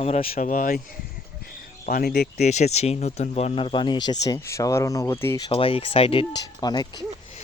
আমরা সবাই পানি দেখতে এসেছি, নতুন বন্যার পানি এসেছে। সবার অনুভূতি, সবাই এক্সাইটেড, অনেক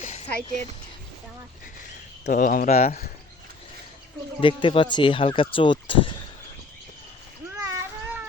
এক্সাইটেড। তো আমরা দেখতে পাচ্ছি হালকা চোত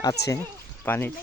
আছে পানির।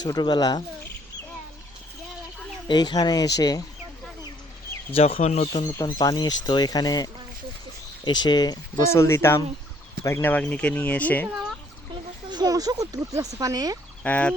ছোটবেলা এইখানে এসে যখন নতুন নতুন পানি আসতো, এখানে এসে গোসল দিতাম ভাগনা ভাগ্নিকে নিয়ে এসে।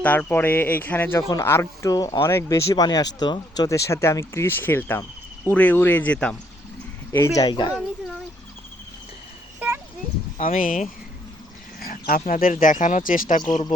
তারপরে এইখানে যখন আর একটু অনেক বেশি পানি আসতো, চোতের সাথে আমি ক্রিস খেলতাম, উড়ে উড়ে যেতাম এই জায়গায়। আমি আপনাদের দেখানোর চেষ্টা করব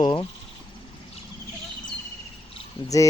যে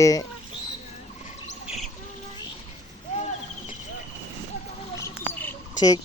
ঠিক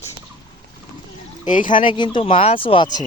এইখানে কিন্তু মাছও আছে।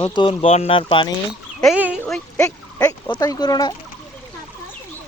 নতুন বন্যার পানি, এই ওই এই এই ওটাই করো না,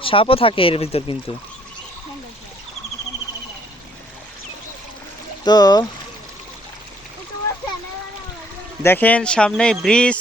সাপও থাকে এর ভিতর কিন্তু। তো দেখেন সামনে ব্রিজ,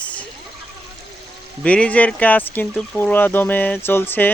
ব্রিজের কাজ কিন্তু পুরো দমে চলছে।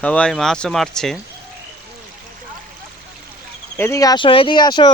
সবাই মাছও মারছে। এদিকে আসো, এদিকে আসো।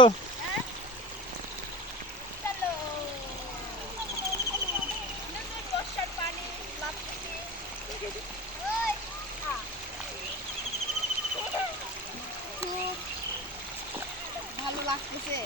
ভালো লাগতেছে,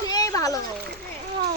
সেই ভালো,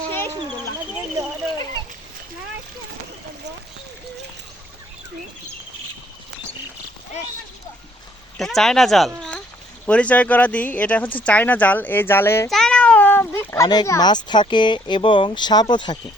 সেই সুন্দর লাগছে। চায়না জাল পরিচয় করা দিই, এটা হচ্ছে চায়না জাল। এই জালে অনেক মাছ থাকে এবং সাপও থাকে।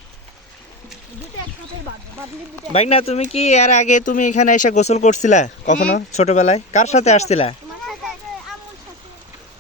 ভাইনা, তুমি কি এর আগে তুমি এখানে এসে গোসল করছিলা কখনো ছোটবেলায়? কার সাথে আসছিলা?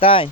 তাই?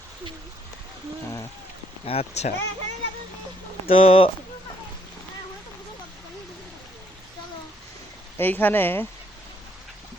আচ্ছা, তো এইখানে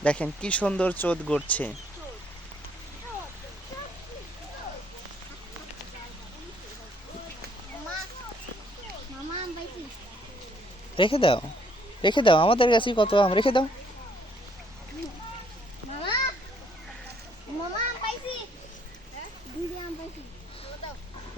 দেখেন কি সুন্দর চোদ গড়ছে। রেখে দাও, রেখে দাও, আমাদের কাছে কত আম, রেখে দাও।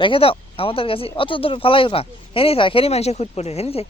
রেখে দাও, আমাদের কাছে অত দূর ফালাইও না। হেনি থাক, হেনি মানুষে খুঁজ পড়ে, হেনি থাক।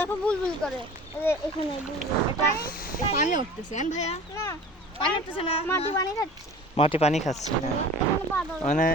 দেখো বুলবুল করে এখানে পানি উঠতেছে ভাইয়া, না পানি উঠতেছে না, মাটি পানি খাচ্ছে, মাটি পানি খাচ্ছে। মানে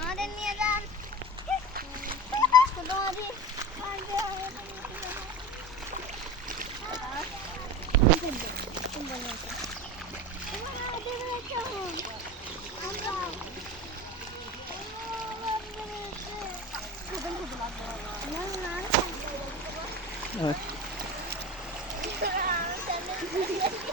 আমাদের নিয়ে যান।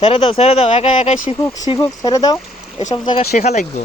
ছেড়ে দাও, ছেড়ে দাও, একাই একাই শিখুক, শিখুক, ছেড়ে দাও। এসব জায়গায় শেখা লাগবে।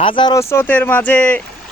হাজারো স্রোতের মাঝে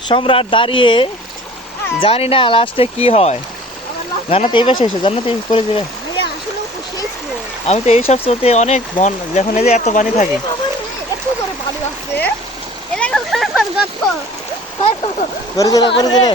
সম্রাট দাঁড়িয়ে, জানি না লাস্টে কি হয়। জান্নাত এই পাশে এসো, জান্নাত এই করে দেবে। আমি তো এইসব স্রোতে অনেক বন, যখন এই যে এত পানি থাকে। করে দেবে, করে দেবে,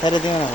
ছেড়ে দিও না।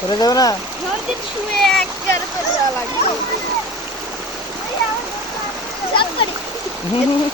করে দেবে না।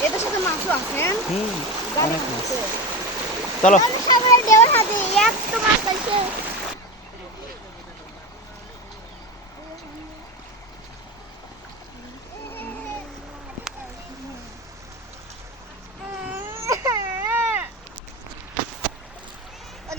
এদের সাথে মাছও আছে। অনেক মাছ। চলো।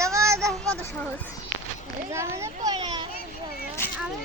দেখো দেখো কত সহজ জামানে পড়ে আমি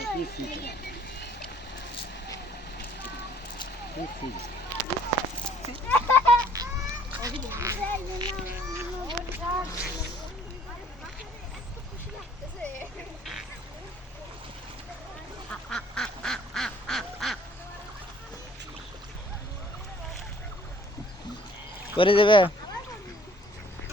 করে দেবে।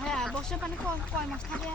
হ্যাঁ বর্ষা পানি কয় মাস থাকে